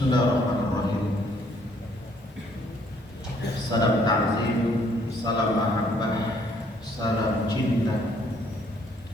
Bismillahirrahmanirrahim. Salam ta'zim, salam mahabbah, salam cinta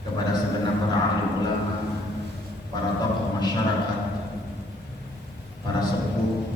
kepada segenap para ahli ulama, para tokoh masyarakat, para sepuh,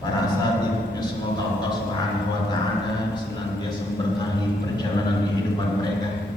para asatidz, yang semoga Allah Subhanahu wa taala senantiasa memberkahi perjalanan kehidupan mereka.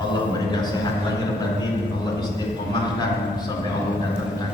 Allah berikan sehat lahir batin, Allah istiqomahkan sampai Allah datangkan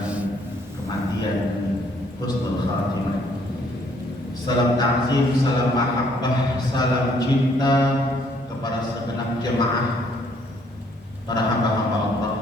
kematian husnul khatimah. Salam ta'zim, salam mahabbah, salam cinta kepada segenap jemaah para hamba-hamba Allah.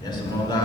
Ya, semoga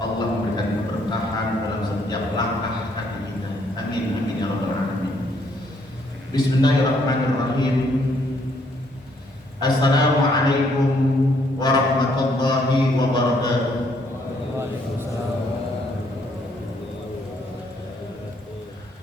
Allah memberikan keberkahan dalam setiap langkah kaki kita. Amin, amin ya rabbal alamin. Bismillahirrahmanirrahim. Assalamualaikum warahmatullahi wabarakatuh.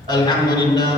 Alhamdulillah,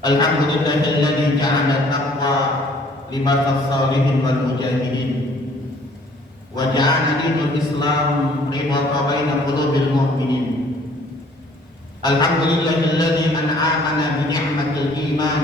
alhamdulillahilladzi ja'ala taqwa libasas salihin wal mujahidin wa ja'ala dinul Islam ribata baina qulubil mu'minin. Alhamdulillahilladzi an'amana bi ni'matil iman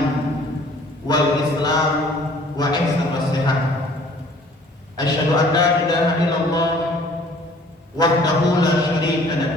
wal Islam wa ihsan was sihat. Asyhadu an la ilaha illallah wahdahu la syarika lah,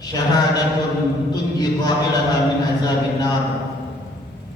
syahadatun tunji qailaha min azabin nar.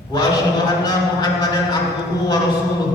Wa asyhadu anna Muhammadan abduhu wa rasuluh.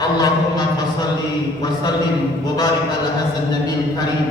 Allahumma salli wa sallim wa barik ala hadzal nabiyil karim,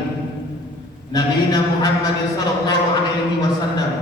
nabiyina Muhammadin sallallahu alaihi wasallam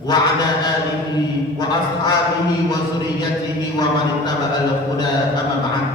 wa ala alihi wa ashabihi wa zurriyyatihi wa man ittaba'a al-huda. Amma ba'd.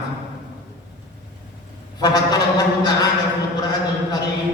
Faqad qala Allah ta'ala fil Qur'anil Karim,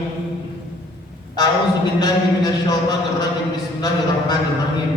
a'udzu billahi minasy syaithanir rajim. Bismillahirrahmanirrahim.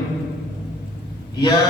Ya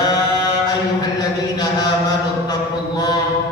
ayyuhalladzina amanu taqullaha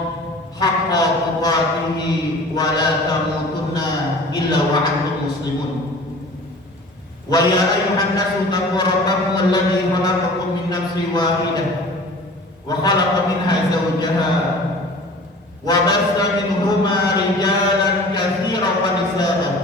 haqqa tuqatih wa la tamutunna illa wa antum muslimun. Wa ya ayyuhan nasu taqu rabbakum alladzi khalaqakum min nafsin wahidah wa khalaqa minha zawjaha wa bassa minhuma rijalan katsiran wa nisaa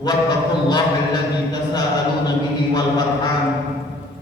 wattaqullaha alladzi tasaaluna bihi wal arham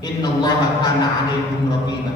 innallaha kana 'alaykum raqiba.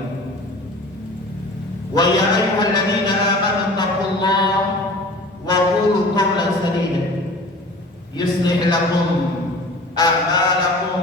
Wa ya ayyuhalladzina amanu taqullaha wa qulu qawlan sadida yuslih lakum a'malakum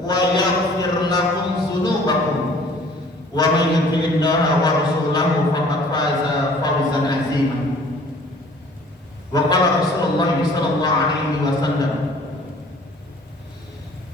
wa yaghfir lakum dzunubakum wa may yuti'illaha wa rasulahu faqad faza fawzan 'azima. Wa qala Rasulullah sallallahu alaihi wasallam,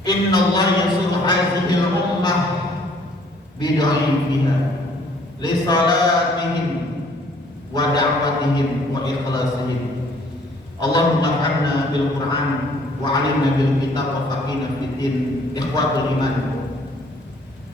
inna Allah yasuru hadhihi al-ummah bid'a'iha li salatihim wa da'watihim wa ikhlasihim. Allahumma fahmna bil Qur'an wa 'alimna bil kitab wa faqihna fid din. Ikhwatul iman,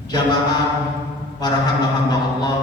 jamaah para hamba-hamba Allah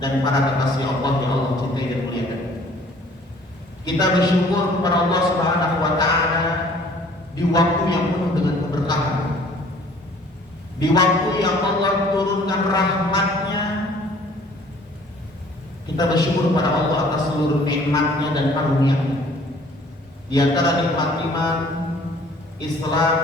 dan para kekasih Allah yang Allah cintai dan muliakan. Kita bersyukur kepada Allah Subhanahu wa taala di waktu yang penuh dengan keberkahan, di waktu yang Allah turunkan rahmatnya. Kita bersyukur kepada Allah atas seluruh nikmatnya dan karunia-Nya. Di antara nikmat iman, Islam,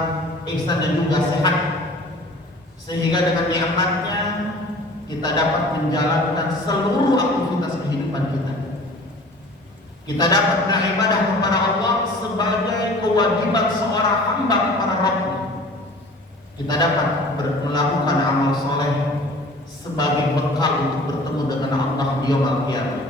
ihsan dan juga sehat, sehingga dengan nikmatnya kita dapat menjalankan seluruh aktivitas kehidupan kita. Kita dapat beribadah kepada Allah sebagai kewajiban seorang hamba kepada Rabb-Nya. Kita dapat melakukan amal soleh sebagai bekal untuk bertemu dengan Allah di yaumul qiyamah.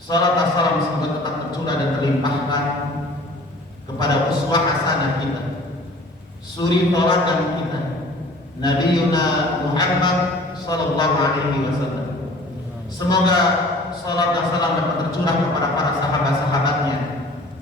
Salat dan salam semoga tetap tercurah dan terlimpahkan kepada uswah hasanah kita, suri tauladan kita, Nabiyuna Muhammad sallallahu alaihi wasallam. Semoga salat dan salam dapat tercurah kepada para sahabat-sahabatnya,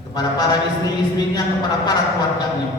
kepada para istri-istrinya, kepada para keluarganya,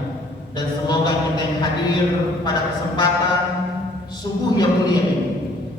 dan semoga kita yang hadir pada kesempatan subuh yang mulia ini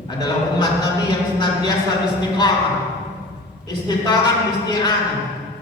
adalah umat Nabi yang senantiasa istiqamah, isti'anah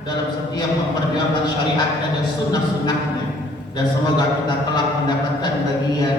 dalam setiap memperjuangkan syariatnya dan sunnah-sunnahnya, dan semoga kita telah mendapatkan bagian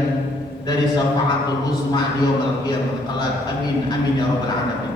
dari syafaatul uzma di yaumil qiyamah kelak. Amin, amin ya rabbal alamin.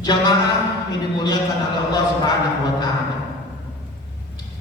Jamaah yang dimuliakan oleh Allah Subhanahu wa taala,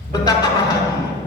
Betapa bahagia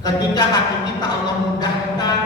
ketika hati kita Allah mudahkan,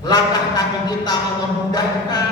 langkah kaki kita Allah mudahkan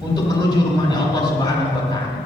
untuk menuju rumahnya Allah Subhanahu wa Ta'ala.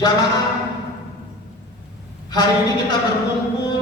Jamaah, hari ini kita berkumpul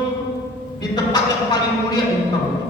di tempat yang paling mulia di muka bumi,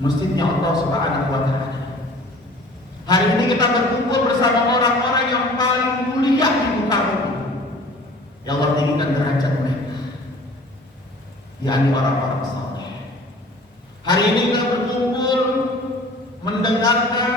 masjidnya Allah Subhanahu wa Ta'ala. Hari ini kita berkumpul bersama orang-orang yang paling mulia di muka bumi, ya Allah tinggikan derajat mereka, yakni orang-orang saleh. Hari ini kita berkumpul mendengarkan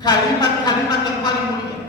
kalimat-kalimat yang paling mulia,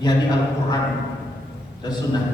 yakni Al-Quran dan Sunnah.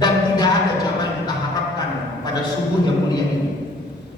Dan tidak ada jamaah yang kita harapkan pada subuh yang mulia ini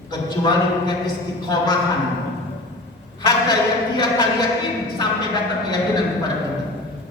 kecuali keistiqomahan, hatta yakin sampai datang keyakinan kepada kita.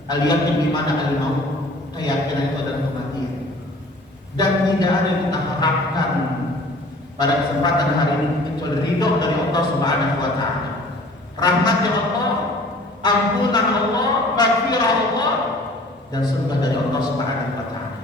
Al-yakin dimana al-maut, keyakinan itu adalah kematian. Dan tidak ada yang kita harapkan pada kesempatan hari ini kecuali ridho dari Allah Subhanahu wa Ta'ala, rahmatnya Allah, ampunan Allah, maghfirah Allah, dan surga dari Allah Subhanahu wa Ta'ala.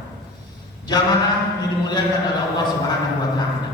Jamaah yang dimuliakan oleh Allah Subhanahu wa Ta'ala,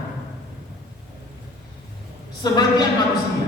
sebagian manusia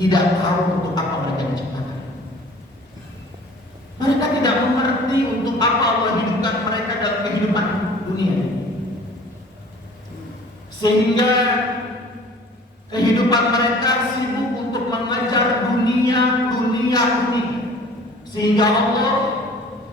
tidak tahu untuk apa mereka diciptakan. Mereka tidak mengerti untuk apa Allah hidupkan mereka dalam kehidupan dunia, sehingga kehidupan mereka sibuk untuk mengejar dunia, sehingga Allah,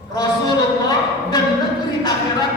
Rasulullah, dan negeri akhirat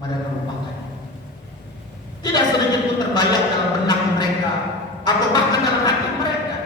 mereka lupakan. Tidak sedikit pun terbayang dalam benak mereka atau bahkan dalam hati mereka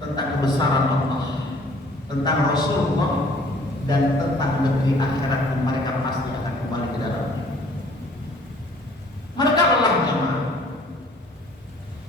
tentang kebesaran Allah, tentang Rasulullah, dan tentang negeri akhirat yang mereka pasti akan kembali ke dalamnya. Mereka lelah jemaah.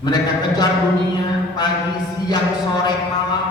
Mereka kejar dunia pagi, siang, sore, malam,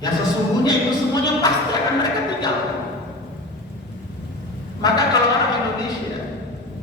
yang sesungguhnya itu semuanya pasti akan mereka tinggalkan. Maka kalau orang Indonesia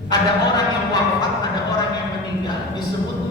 ada orang yang wafat, ada orang yang meninggal, disebut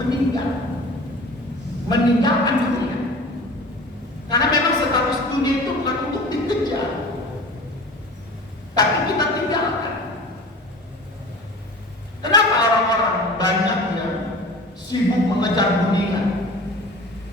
meninggalkan dunia. Karena memang status dunia itu bukan untuk dikejar, tapi kita tinggalkan. Kenapa orang-orang banyak yang sibuk mengejar dunia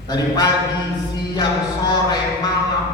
dari pagi, siang, sore, malam,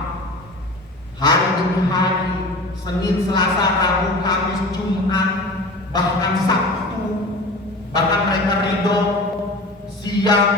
hari demi hari, Senin, Selasa, Rabu, Kamis, Jumat, bahkan Sabtu, bahkan mereka ridho siang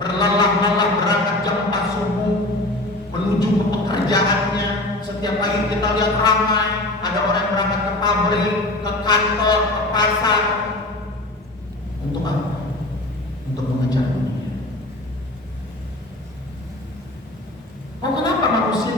berlelah-lelah berangkat jam 4 subuh menuju ke pekerjaannya. Setiap pagi kita lihat ramai, ada orang yang berangkat ke pabrik, ke kantor, ke pasar. Untuk apa? Untuk mengejar dunia. Oh, kenapa manusia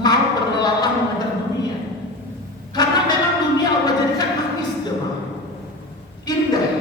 mau berlelah mengejar dunia? Karena memang dunia Allah jadikan manis, jemaah, indah.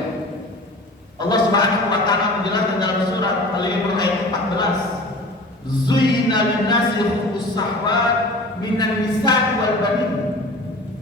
Allah Subhanahu wa Ta'ala menjelaskan dalam surat Al-Imran ayat 14, Zuyyina lin-nasi hubbus shahawat minan nisa'i wal banin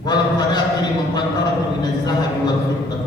wal qanatir muqantaratu minaz zahabi wal fiddah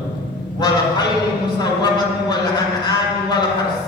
wal khayli musawwamati wal an'ami wal hars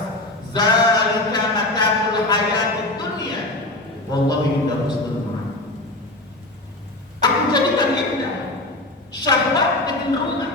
zalika mata'ul hayatid dunya wallahu indahu husnul ma'ab. Aku jadikan indah syahwat kecenderungan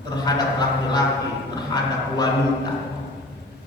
terhadap laki-laki, terhadap wanita,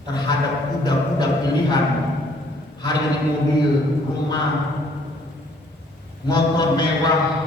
terhadap budak-budak pilihan. Hari ini mobil, rumah, motor mewah,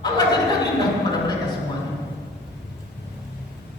Allah jadikan indah kepada mereka semuanya.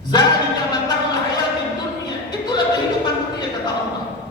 Zalika mata'ul hayatid dunya, itulah kehidupan dunia kata Allah.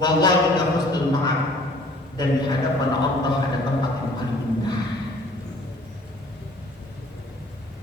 Wallahu indahu husnul ma'ab, dan di hadapan Allah ada tempat yang paling indah.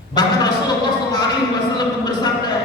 Bahkan Rasulullah SAW bersabda,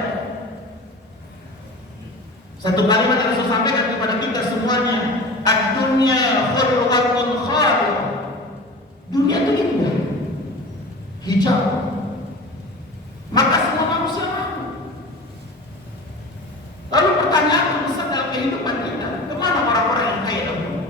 satu kalimat yang saya sampaikan kepada kita semuanya, ad-dunya khulwatun khalid. Dunia itu indah, hijau, maka semua manusia mau. Lalu pertanyaan terbesar dalam kehidupan kita, kemana orang-orang yang kaya dahulu?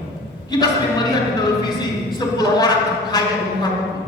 Kita sering melihat di televisi 10 orang terkaya di muka bumi.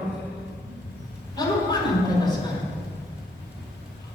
Lalu mana mereka sekarang?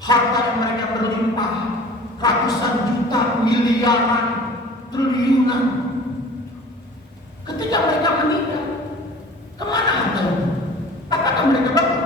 Harta yang mereka berlimpah, ratusan juta, miliaran, triliunan. Ketika mereka meninggal, kemana harta itu? Apakah mereka bangun?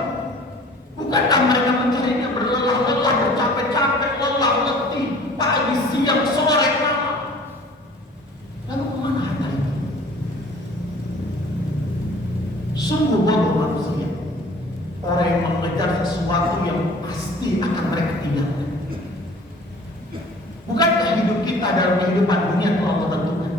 Bukankah mereka mencarinya berlelah-lelah, bercapek-capek, lelah, letih, pagi, siang, sore, malam? Lalu kemana harta itu? Sungguh bodoh manusia, orang yang mengejar sesuatu yang pasti akan mereka tinggalkan. Bukankah hidup kita dalam kehidupan dunia telah Allah tentukan?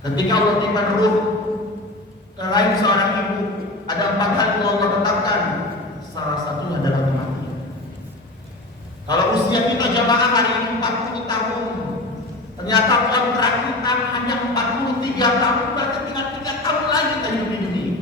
Ketika Allah tiba ruh ke rahim seorang ibu, ada 4 hal yang Allah tetapkan. Salah satunya adalah kematian. Kalau usia kita jamaah hari ini 40 tahun, ternyata kontrak kita hanya 43 tahun, berarti tinggal 3 tahun lagi kita hidup di dunia.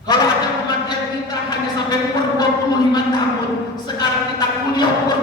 Kalau ada kematian kita hanya sampai umur 25 tahun, sekarang kita kuliah umur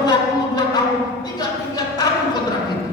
22 tahun, tinggal 3 tahun kontrak kita.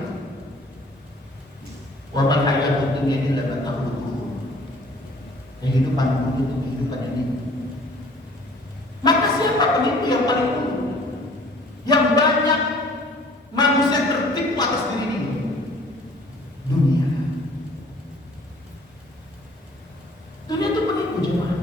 Wa mal hayatud dunya illa mata'ul ghurur. Kehidupan dunia itu kehidupan ini. Maka siapa penipu yang paling buruk? Yang banyak manusia tertipu atas diri ini. Dunia. Dunia itu penipu jemaah.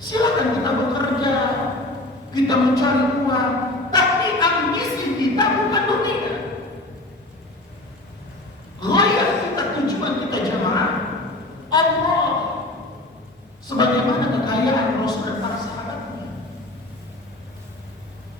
Silakan kita bekerja, kita mencari uang, tapi ambisi kita bukan dunia. Ghayah kita, tujuan kita jemaah Allah. Sebagaimana kekayaan Rasul dan para sahabatnya.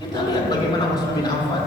Kita lihat bagaimana Utsman bin Affan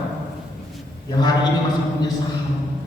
yang hari ini masih punya saham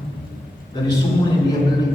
dari sumur yang dia beli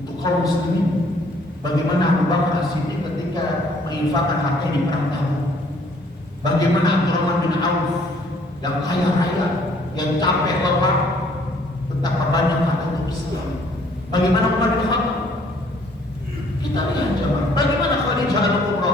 untuk kaum muslimin. Bagaimana Abu Bakar As-Siddiq ketika menginfakkan harta di perang Tabuk. Bagaimana Abdurrahman bin Auf yang kaya raya, yang capek lelah, betapa banyak harta untuk Islam. Bagaimana Umar bin Khattab? Kita lihat jemaah, bagaimana Khadijah Al-Kubra,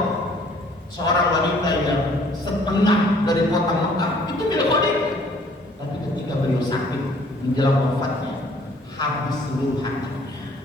seorang wanita yang setengah dari kota Mekah, itu milik Khadijah. Tapi ketika beliau sakit menjelang wafatnya, habis seluruh hartanya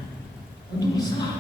untuk Islam.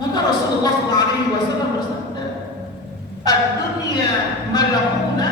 Maka Rasulullah SAW bersabda, "Ad-dunya malakuna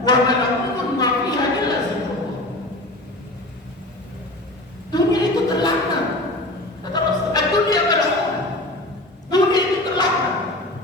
wa malakunun ma fiha illa zikrullah." Dunia itu terlaknat. Kata Rasul, "Ad-dunya malakuna." Dunia itu terlaknat.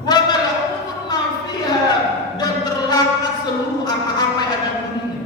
Wa malakunun ma fiha, dan terlaknat seluruh apa-apa yang ada di dunia.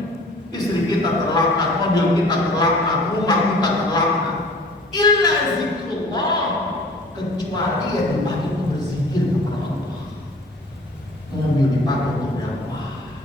Istri kita terlaknat, mobil kita terlaknat, rumah kita terlaknat. Illa zikrullah, kecuali yang dipakai untuk berzikir kepada Allah. Mobil dipakai untuk dakwah,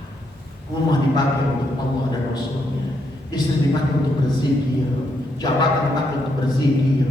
rumah dipakai untuk Allah dan Rasulnya, istri dipakai untuk berzikir, jabatan dipakai untuk berzikir,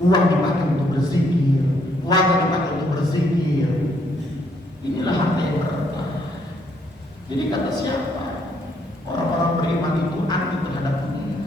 uang dipakai untuk berzikir, keluarga dipakai untuk berzikir. Inilah harta yang berkah. Jadi kata siapa? Orang-orang beriman itu anti terhadap dunia.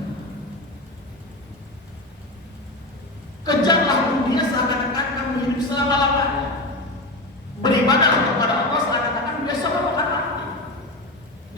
Kejarlah dunia seakan-akan kamu hidup selama-lamanya. Beribadahlah kepada Allah seakan-akan besok kamu akan mati.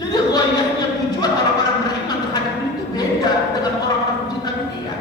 Jadi ghayahnya, tujuan orang-orang beriman terhadap dunia itu beda dengan orang-orang pencinta dunia.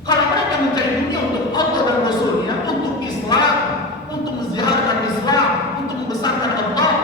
Kalau mereka mencari dunia untuk Allah dan Rasulnya, untuk Islam, untuk menziarahkan Islam, untuk membesarkan Allah.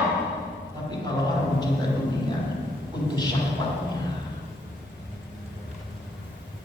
Tapi kalau orang mencinta dunia untuk syahwatnya.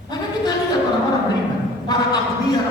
Maka kita lihat orang-orang beriman, para aghnia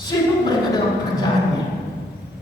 sibuk mereka dalam pekerjaannya,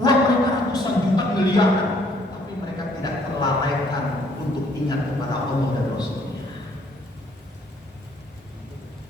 uang mereka ratusan juta miliaran, tapi mereka tidak terlalaikan untuk ingat kepada Allah dan Rasulnya.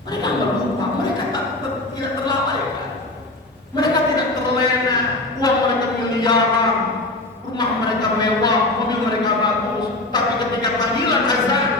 Mereka berdoa, mereka tidak terlalaikan, mereka tidak terlena, uang mereka miliaran, rumah mereka mewah, mobil mereka bagus, tapi ketika panggilan azan,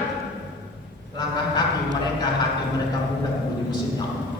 langkah kaki mereka, hati mereka mudah menjadi mesin Allah.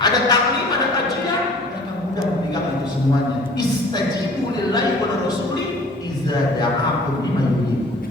Ada taklim, ada kajian, mereka mudah meninggalkan itu semuanya. Istajibu lillahi wa rasuli idza da'akum lima yuhibbu.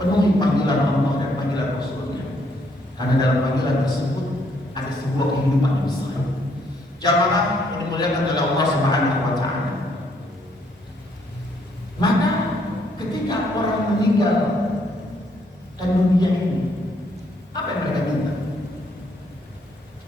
Penuhi panggilan Allah dan panggilan Rasulnya, karena dalam panggilan tersebut ada sebuah kehidupan yang besar. Jamaah yang dimuliakan oleh Allah Subhanahu wa Ta'ala. Maka ketika orang meninggal dan dunia ini, apa yang mereka minta?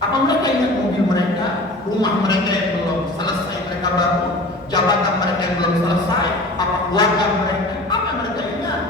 Apa mereka ingat mobil mereka, rumah mereka yang belum selesai mereka bangun, jabatan mereka yang belum selesai, apa keluarga mereka, apa mereka ingat?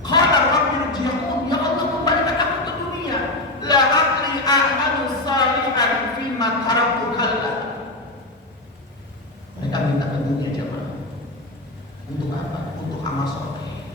Qala rabbi irji'un, ya Allah kembalikan aku ke dunia. La'alli a'malu salihan fima taraktu kalla. Mereka minta ke dunia jemaah. Untuk apa? Untuk amal soleh.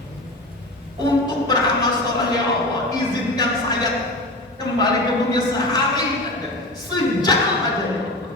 Untuk beramal soleh, ya Allah izinkan saya kembali ke dunia sehari aja, sejam aja ya Allah.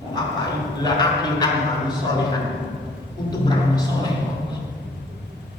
Mau ngapain? La'alli a'malu salihan, untuk beramal soleh ya Allah.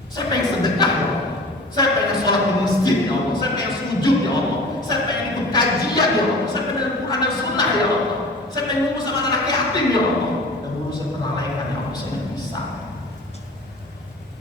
Saya pengen sedekah ya Allah, saya pengen sholat di masjid ya Allah, saya pengen sujud ya Allah, saya pengen ikut kajian ya Allah, saya pengen Quran dan sunnah ya Allah, saya pengen ngumpul sama anak yatim ya Allah. Dan urusan penalaikan ya Allah saya bisa.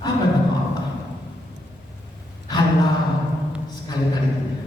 Apa kata Allah? Allah sekali-kali tidak.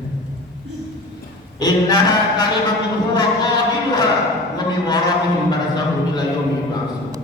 Innaha kalimatun huwa qailuha wa min wara'ihim barzakhun ila yaumi yub'atsun.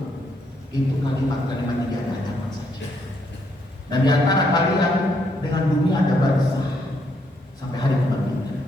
Itu kalimat-kalimat yang diadakan saja. Dan di antara kalian dengan dunia ada barzakh sampai hari kebangkitan.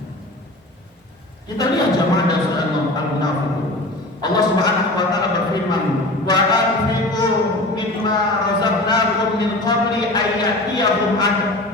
Kita lihat jamaah dan saudara al-munafiqun. Allah Subhanahu wa taala berfirman, "Wa anfiqu mimma razaqnakum min qabli an ya'tiyahum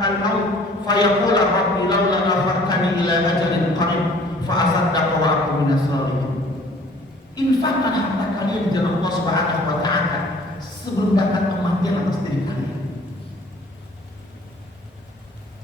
al-maut fayaqula rabbi laula akhartani ila ajalin qarib fa asaddaqa wa akun minas shalihin." Infakkan harta kalian di jalan Allah Subhanahu wa taala sebelum datang kematian atas diri kalian.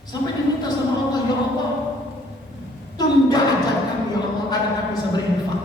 Sampai diminta sama Allah, ya Allah, tunda ajal kami ya Allah agar kami bisa berinfak.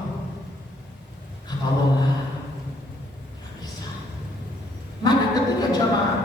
Kata Allah, tidak bisa. Maka ketika jamaah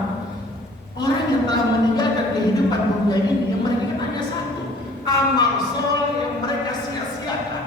orang yang telah meninggalkan kehidupan dunia ini, yang mereka hanya satu, amal soleh yang mereka sia-siakan.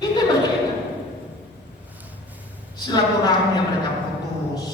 Itu mereka. Silaturahmi yang mereka putus,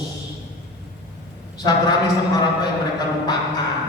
silaturahmi sama orang tua yang mereka lupakan,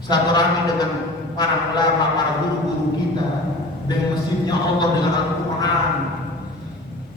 silaturahmi dengan para ulama, para guru-guru kita, dengan masjidnya Allah, dengan Al-Quran,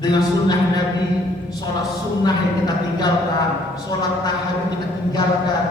dengan sunnah Nabi, sholat sunnah yang kita tinggalkan, sholat tahajud kita tinggalkan.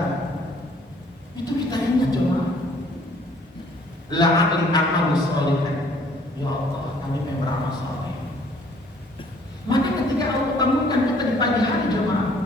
Itu kita ingat jemaah. La'alli a'malu shalihan, ya Allah kami ingin beramal saleh. Maka ketika Allah bangunkan kita di pagi hari jemaah,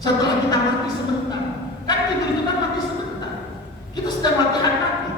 setelah kita mati sebentar, kan tidur itu kan mati sebentar, kita sedang latihan mati.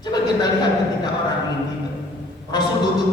Coba kita lihat ketika orang ini Rasul duduk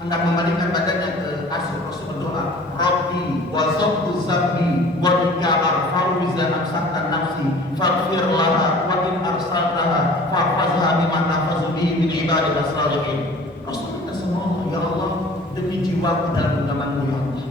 hendak memalingkan badannya ke kasur, Rasul berdoa, Rabbi wazabtu zambi wa dika'ar faruza nafsatan nafsi faghfir laha wa in arsaltaha fahfazha bima tahfazu bihi min ibadika salihin. Rasul minta sama Allah, ya Allah demi jiwaku dalam genggamanmu ya Allah,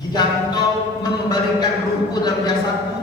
jika engkau mengembalikan ruhku dalam jasadku,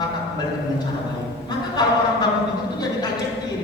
maka kembalikan dengan cara baik. Maka kalau orang bangun tidur itu jadi kagetin.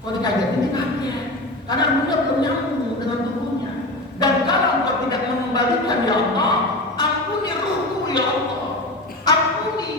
Kalau dikagetin dia kaget, karena ruhnya belum nyambung dengan tubuhnya. Dan kalau engkau tidak mengembalikan ya Allah, ampuni ruhku ya Allah, ampuni.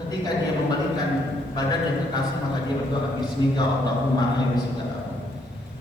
Ketika dia membalikan badannya ke kasur, maka dia berdoa, Bismika Allahumma hai bismika,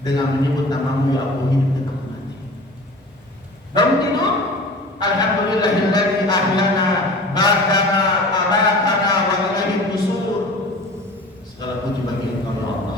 dengan menyebut namamu ya Allah hidup dan aku mati. Bangun tidur, alhamdulillahilladzi ahyana ba'dama amatana wa ilaihi nusur. Segala puji bagi Engkau ya Allah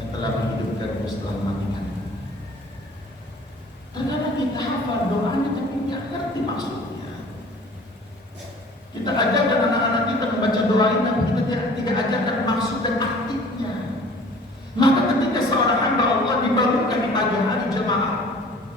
yang telah menghidupkanku setelah mematikan. Terkadang kita hafal doanya tapi tidak ngerti maksudnya. Kita ajarkan anak-anak kita membaca doa ini, tapi kita tidak ajarkan maksud dan artinya. Maka ketika seorang hamba Allah dibangunkan di pagi hari jemaah,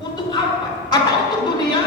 untuk apa? Apa untuk dunia?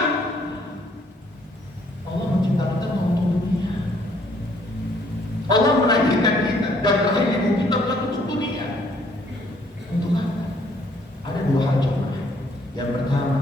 Allah menciptakan kita untuk dunia. Allah melahirkan kita dan lahir ibu kita bukan untuk dunia. Untuk apa? Ada dua hal jemaah. Yang pertama,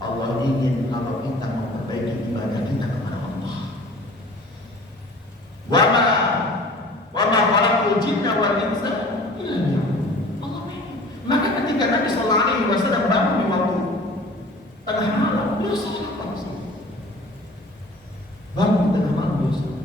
Allah ingin kalau kita memperbaiki ibadah kita kepada Allah. Wama khalaqul jinna wal insa illa liya'budun. Allah ingin. Maka ketika Nabi sallallahu alaihi wasallam bangun di waktu tengah malam, beliau salat. Bangun tengah malam beliau salat.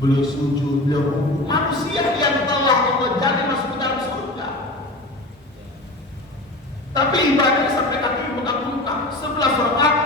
Beliau sujud, beliau rukuk. Manusia yang telah Allah jadi masuk ke dalam surga, tapi ibadahnya sampai kaki bengkak-bengkak 11 rakaat.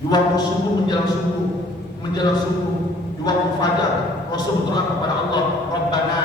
Di waktu subuh menjelang subuh, di waktu fajar Rasul berdoa kepada Allah, Rabbana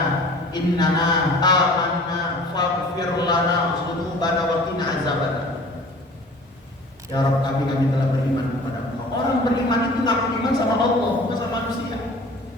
innana amanna faghfir lana dzunubana wa qina azabannar. Ya Rabb, kami telah beriman kepada Engkau. Orang beriman itu ngaku iman sama Allah, bukan sama manusia.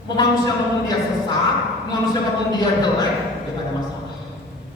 Mau manusia maupun dia sesat, manusia maupun dia jelek, dia ada masalah.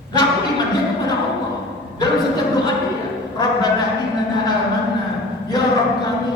Ngaku iman dia kepada Allah. Dalam setiap doa dia, Rabbana innana amanna, ya Rabb kami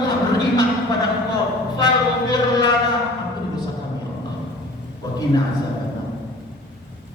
telah beriman kepada Engkau. Faghfir lana, ampuni dosa kami ya Allah. Wa qina azabannar,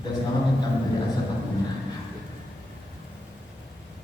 dan selamatkan kami dari azab neraka.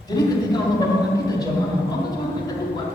Jadi ketika Allah bangunkan kita jamaah, Allah cuma minta dua: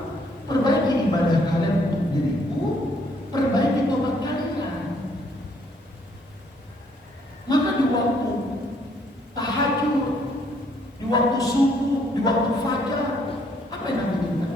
perbaiki ibadah kalian untuk diriku, perbaiki tobat kalian. Maka di waktu tahajud, di waktu subuh, di waktu fajar, apa yang Nabi minta?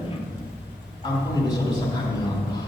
Ampuni dosa-dosa kami ya Allah.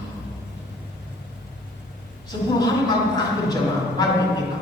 10 hari malam terakhir jamaah, malam ini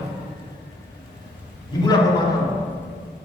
di bulan Ramadan,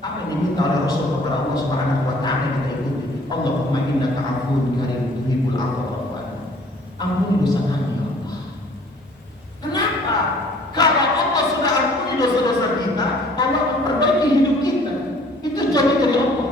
apa yang diminta oleh Rasul kepada Allah Subhanahu wa taala kita ikuti. Allahumma innaka afuwwun karim tuhibbul afwa fa'fu anna. Ampuni dosa kami ya Allah. Kenapa? Kalau Allah sudah ampuni dosa-dosa kita, Allah memperbaiki hidup kita. Itu janji dari Allah.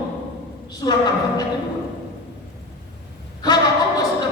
Surah Al-Fatihah ayat 2. Kalau Allah sudah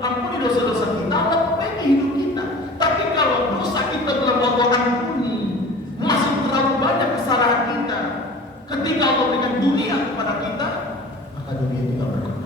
ampuni dosa-dosa kita, Allah memperbaiki hidup kita. Tapi kalau dosa kita belum Allah ampuni, masih terlalu banyak kesalahan kita, ketika Allah berikan dunia kepada kita, maka dunia juga berkah.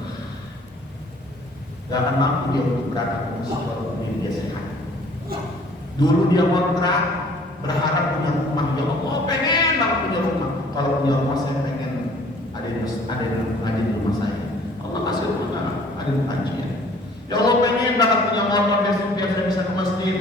Gak akan mampu dia untuk berangkat ke masjid walaupun dia sehat. Dulu dia kontrak, berharap punya rumah. Ya Allah, pengen banget punya rumah. Kalau punya rumah saya pengen ada yang mengaji di rumah saya. Allah kasih rumah, ada yang mengaji ya. Ya Allah, pengen banget punya motor biar saya bisa ke masjid.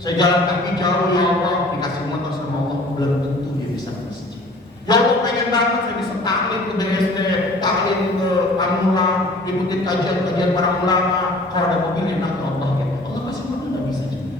Saya jalan kaki jauh ya Allah, dikasih motor sama Allah, belum tentu dia bisa ke masjid. Ya Allah, pengen banget saya bisa taklim ke BSD, taklim ke Anula, ikutin kajian-kajian para ulama. Kalau ada mobil enak ya Allah, ya Allah kasih mobil nggak bisa juga.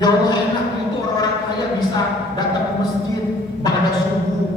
Ya Allah, enak itu orang-orang kaya bisa datang ke masjid pada subuh,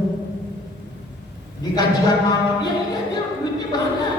di kajian malam. Iya dia duitnya banyak,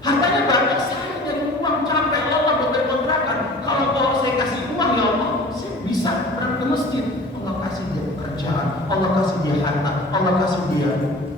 hartanya banyak. Saya dari uang capek Allah buat kontrakan. Kalau saya kasih uang ya Allah, saya bisa berangkat ke masjid. Allah kasih dia pekerjaan, Allah kasih dia harta, Allah kasih dia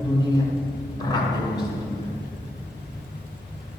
dunia, perang di masjid.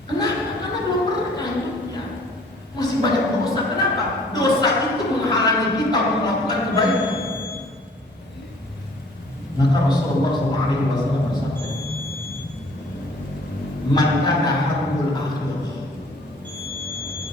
Kenapa? Karena belum berkah hidupnya, masih banyak dosa. Kenapa? Dosa itu menghalangi kita melakukan kebaikan. Maka Rasulullah SAW bersabda, "Man kana hammul akhirah,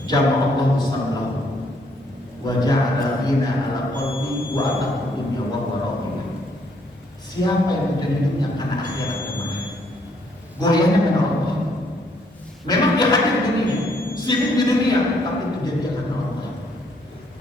jama'a Allah samlahu, wa ja'ala ghina ala qalbi wa ataqu dunya wa warahiyah." Siapa yang menjadi hidupnya karena akhirat kemana? Goyahnya karena Allah. Memang dia hadir di dunia, sibuk di dunia, tapi itu dia karena Allah.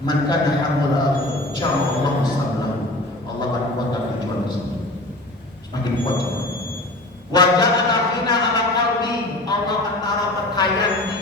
Man kana hammul akhirah, jama'a Allah samlahu, Allah akan kuatkan tujuan tersebut. Semakin kuat coba. Wajah ghina ala qalbi, Allah akan taruh kekayaan di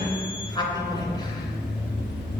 hati mereka.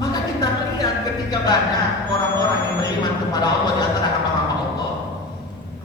Maka kita melihat ketika banyak orang-orang yang beriman kepada Allah di antara hamba-hamba Allah,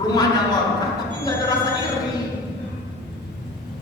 rumahnya kontrak tapi nggak ada rasa iri.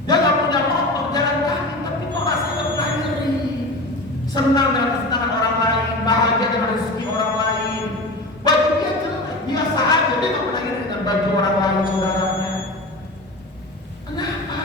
Dia nggak punya motor, jalan kaki, tapi kok rasanya pernah iri. Senang dengan kesenangan orang lain, bahagia dengan rezeki orang lain. Baju dia jelek, biasa aja, dia nggak pernah iri dengan baju orang lain saudaranya. Kenapa?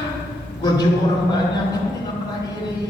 Baju orang banyak, tapi dia nggak pernah iri.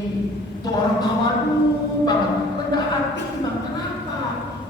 Tuh orang tawadu banget, rendah hati bang. Kenapa?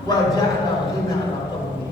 Wajah ghina ala qalbi,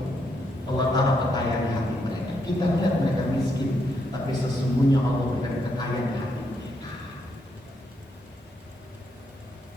Allah taruh kekayaan di hati mereka. Kita lihat mereka miskin, tapi sesungguhnya Allah berikan kekayaan di hati mereka.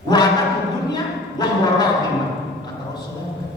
Wa ataqu dunya wa huwa rahimah. Kata Rasulullah,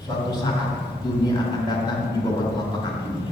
suatu saat dunia akan datang di bawah telapak kakinya.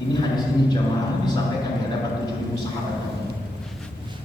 Ini hadis ini jamaah disampaikan di hadapan 7.000 sahabat.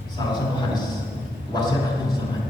Salah satu hadis wasiat akhir zaman.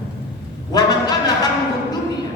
Wa man kana hammuhu dunya,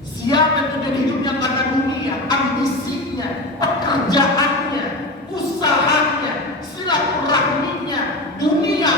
siapa yang menjadi hidupnya karena dunia, ambisinya, pekerjaannya, usahanya, silaturahminya, dunia.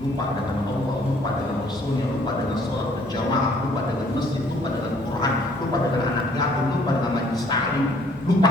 Lupa dengan Allah, lupa dengan Rasulnya, lupa dengan sholat berjamaah, lupa dengan masjid, lupa dengan Quran, lupa dengan anak yatim, lupa dengan majlis ta'lim, lupa.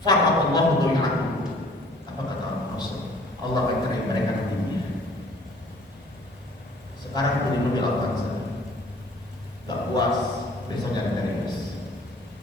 Fa'atallahu du'a'akum. Apa kata Rasul? Allah mencerai mereka di dunia. Sekarang itu di mobil Avanza, puas besok dari es,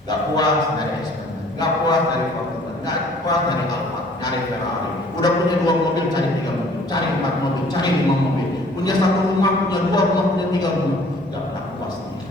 gak puas dari es, gak puas dari Fortuner, gak puas dari Alfa, nyari Ferrari. Udah punya 2 mobil, cari 3 mobil, cari 4 mobil, cari 5 mobil. Punya 1 rumah, punya 2 rumah, punya 3 rumah. Gak pernah puas nih.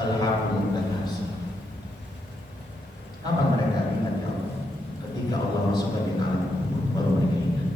Alhamdulillah. Apa mereka ingat ya? Ketika Allah masuk ke dalam kubur, baru mereka ingat.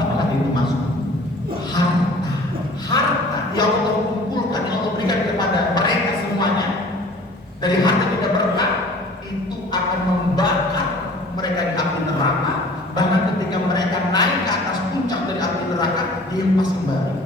Apakah itu masuk? Harta yang Allah kumpulkan, yang Allah berikan kepada mereka semuanya. Dari harta kita berkah, itu akan membakar mereka di api neraka. Bahkan ketika mereka naik ke atas puncak dari api neraka, dihempas kembali.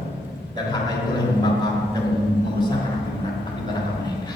Dan harta itulah yang membakar dan membesarkan api neraka mereka.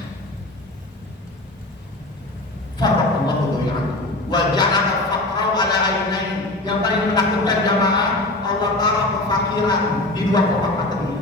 Farraqallahu du'a'akum wa ja'ala faqra ala aynain. Yang paling menakutkan jamaah, Allah taruh kefakiran di 2 kotak mata dia.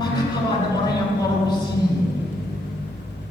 Maka kalau ada orang yang korupsi,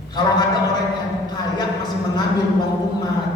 kalau ada orang yang kaya masih mengambil uang umat,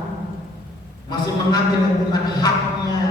masih mengambil yang bukan haknya.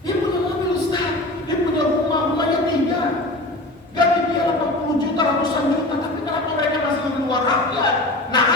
Dia punya mobil Ustaz, dia punya rumahnya 3, gaji dia 80 juta, ratusan juta, tapi kenapa mereka masih mengambil uang rakyat? Nah,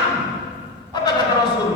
apa kata Rasul?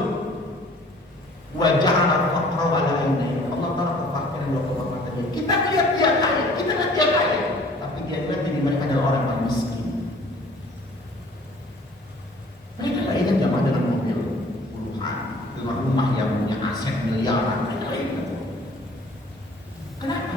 Wa ja'ala faqra ala aynain. Allah taruh kefakiran di 2 kotak mata dia. Kita lihat dia kaya, kita lihat dia kaya, tapi dia lihat di mereka adalah orang yang miskin. Mereka gak ingat jamaah dengan mobil puluhan, dengan rumah yang punya aset miliaran. Mereka gak ingat. Kenapa?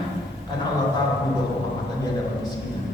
Karena Allah taruh di 2 kotak mata dia ada kemiskinan.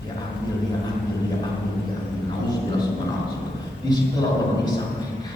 Dia ambil, dia ambil, dia ambil, dia ambil. Nauzubillah subhanallah. Di situ Allah bisa mereka.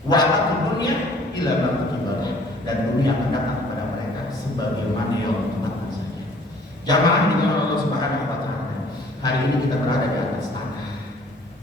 Wa'atu dunia ila ma kutibalah. Dan dunia akan datang kepada mereka sebagaimana yang tempatnya saja. Jamaah dengan Allah Subhanahu wa taala. Hari ini kita berada di atas tanah,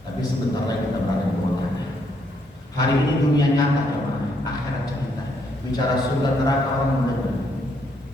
tapi sebentar lagi kita berada di bawah tanah. Hari ini dunia nyata jamaah, akhirat cerita. Bicara surga neraka orang mendengar.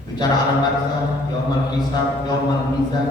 Bicara alam barzakh, yaumul hisab, yaumul mizan,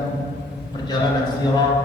perjalanan sirat,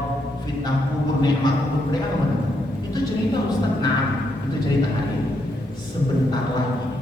fitnah kubur, nikmat kubur, mereka mendengar. Itu cerita Ustaz. Nah, itu cerita hari ini. Sebentar lagi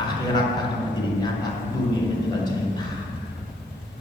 akhirat akan menjadi nyata, dunia itu tinggal cerita.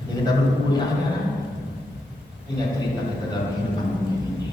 Jadi kita berkumpul di akhirat, tinggal cerita kita dalam kehidupan dunia ini.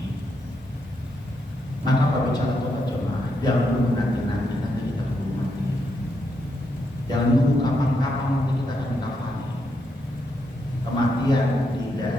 Maka apa bicara coba jangan nunggu nanti kita belum mati. Jangan nunggu kapan nanti kita akan dikafani. Kematian tidak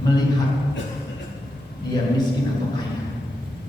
melihat dia miskin atau kaya,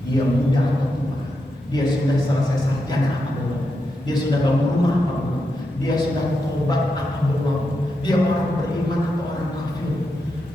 dia muda atau tua, dia sudah selesai sarjana apa belum, dia sudah bangun rumah apa belum, dia sudah tobat apa belum, dia orang beriman atau orang kafir.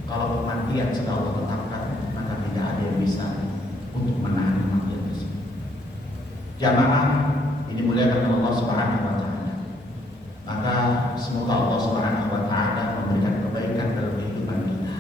Kalau kematian sudah Allah tetapkan, maka tidak ada yang bisa untuk menahan kematian tersebut. Jamaah ini muliakan Allah Subhanahu wa taala. Maka semoga Allah Subhanahu wa taala memberikan kebaikan dalam kehidupan kita.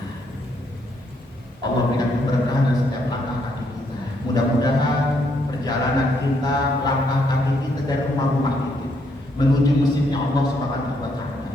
Allah berikan keberkahan dalam setiap langkah kaki kita. Mudah-mudahan perjalanan kita, langkah kaki kita dari rumah-rumah kita menuju masjidnya Allah Subhanahu wa taala,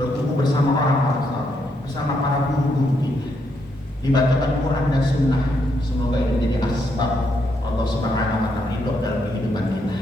berkumpul bersama orang-orang saleh, bersama para guru-guru kita, dibacakan Quran dan Sunnah. Semoga itu menjadi asbab Allah Subhanahu wa taala ridho dalam kehidupan kita.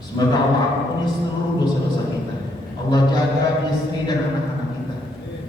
Semoga Allah ampuni seluruh dosa-dosa kita. Allah jaga istri dan anak-anak kita.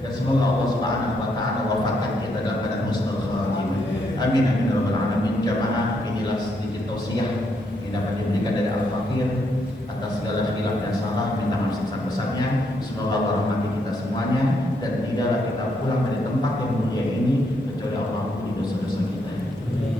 Dan semoga Allah Subhanahu wa taala wafatkan kita dalam keadaan husnul khatimah. Amin amin ya rabbal alamin. Jamaah, inilah sedikit tausiah yang dapat diberikan dari Al-Fakir atas segala khilaf dan salah. Minta maaf sebesar-besarnya. Semoga Allah rahmati kita semuanya dan tidaklah kita pulang dari tempat yang mulia ini kecuali Allah ampuni dosa-dosa kita.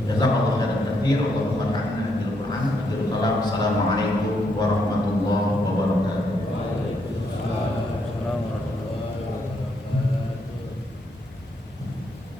Jazakallahu khairan katsir. Allahumma ta'ala bil Qur'an. Assalamualaikum warahmatullahi wabarakatuh.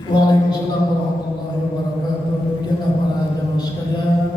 Waalaikumsalam warahmatullahi wabarakatuh. Demikianlah para jamaah sekalian,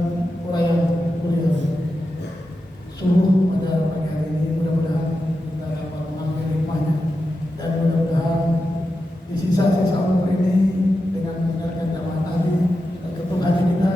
uraian kuliah subuh pada pagi hari ini. Mudah-mudahan kita dapat mengambil hikmahnya dan mudah-mudahan di sisa-sisa umur ini dengan mendengarkan jamaah tadi dan ketuk hati kita.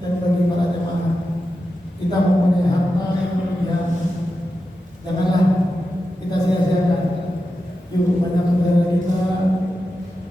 Dan bagi para jamaah, kita mempunyai harta yang berlebihan, janganlah kita sia-siakan. Yuk banyak saudara kita,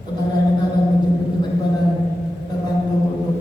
tetangga kita dan masjid kita ibadah datang untuk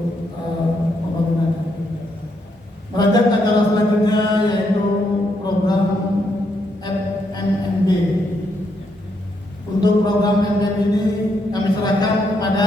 pembangunan. Melanjut acara selanjutnya yaitu program FMMB. Untuk program FMMB ini kami serahkan kepada